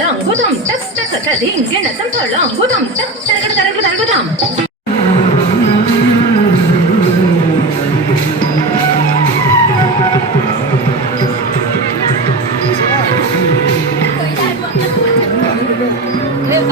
లంగుదాం టక్ టక్ కదింగిన సంతో లంగుదాం టక్ తరగడ తరగడ తరగదాం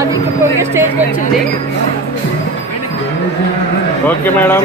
అది పోయే స్టేజ్ వచ్చింది. Okay madam.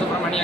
सुब्रह्मण्य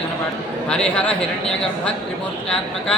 हरिहर हिरण्यगर्भ त्रिमूर्त्यात्मक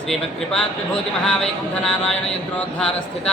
श्रीमद्कृपाद्विभूति महावैकुंठ नारायण यंत्रोद्धार स्थित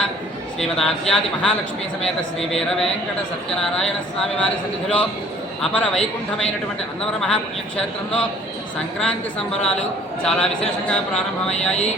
श्रीमदाद्यादि महालक्ष्मी समेत श्री वीर वेंकट सत्यनारायण स्वामी वारी सन्निधिలో అపర వైకుంఠమైనటువంటి అన్నవర మహాపుణ్యక్షేత్రంలో సంక్రాంతి సంబరాలు చాలా విశేషంగా ప్రారంభమయ్యాయి.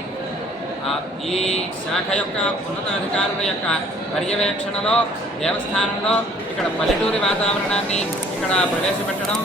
ఈ శాఖ యొక్క ఉన్నతాధికారుల యొక్క పర్యవేక్షణలో దేవస్థానంలో ఇక్కడ పల్లెటూరి వాతావరణాన్ని ఇక్కడ ప్రవేశపెట్టడం,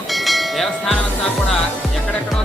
దేవస్థానం అంతా కూడా ఎక్కడెక్కడో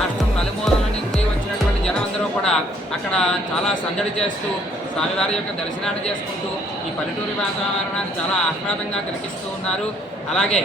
రాష్ట్రం నలుమూలల నుంచి వచ్చినటువంటి జనమందరూ కూడా అక్కడ చాలా సందడి చేస్తూ స్వామివారి యొక్క దర్శనాన్ని చేసుకుంటూ ఈ పల్లెటూరి వాతావరణాన్ని చాలా ఆహ్లాదంగా తిలకిస్తూ ఉన్నారు. అలాగే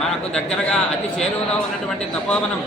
మనకు దగ్గరగా అతి చేరువలో ఉన్నటువంటి తపోవనం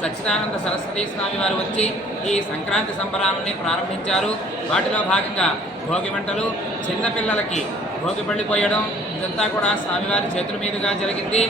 సచ్చిదానంద సరస్వతి స్వామి వారు వచ్చి ఈ సంక్రాంతి సంబరాలని ప్రారంభించారు. వాటిలో భాగంగా భోగి మంటలు, చిన్నపిల్లలకి భోగిపళ్ళు పోయడం ఇదంతా కూడా స్వామివారి చేతుల మీదుగా జరిగింది.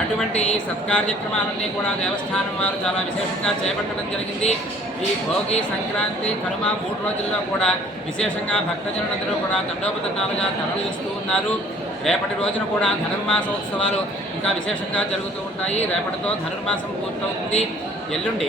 అటువంటి ఈ సత్కార్యక్రమాలన్నీ కూడా దేవస్థానం వారు చాలా విశేషంగా చేపట్టడం జరిగింది. ఈ భోగి, సంక్రాంతి, కనుమ 3 రోజుల్లో కూడా విశేషంగా భక్తజనులందరూ కూడా తండోపతండాలుగా తరలిస్తూ ఉన్నారు. రేపటి రోజున కూడా ధనుర్మాసోత్సవాలు ఇంకా విశేషంగా జరుగుతూ ఉంటాయి. రేపటితో ధనుర్మాసం పూర్తవుతుంది. ఎల్లుండి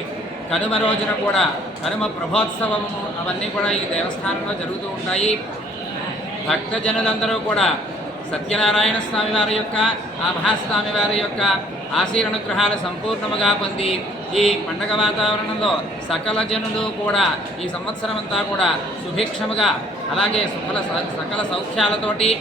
కనుమ రోజున కూడా కనుమ ప్రభోత్సవము అవన్నీ కూడా ఈ దేవస్థానంలో జరుగుతూ ఉంటాయి. భక్తజనులందరూ కూడా సత్యనారాయణ స్వామి వారి యొక్క ఆ మహాస్వామి వారి యొక్క ఆశీర్వనుగ్రహాలు సంపూర్ణముగా పొంది ఈ పండగ వాతావరణంలో సకల జనులు కూడా ఈ సంవత్సరం అంతా కూడా సుభిక్షముగా అలాగే సకల సౌఖ్యాలతోటి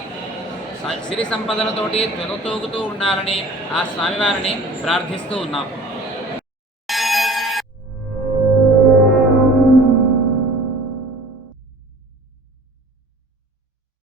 సిరి సంపదలతోటి తొలతూగుతూ ఉండాలని ఆ స్వామివారిని ప్రార్థిస్తూ ఉన్నాం.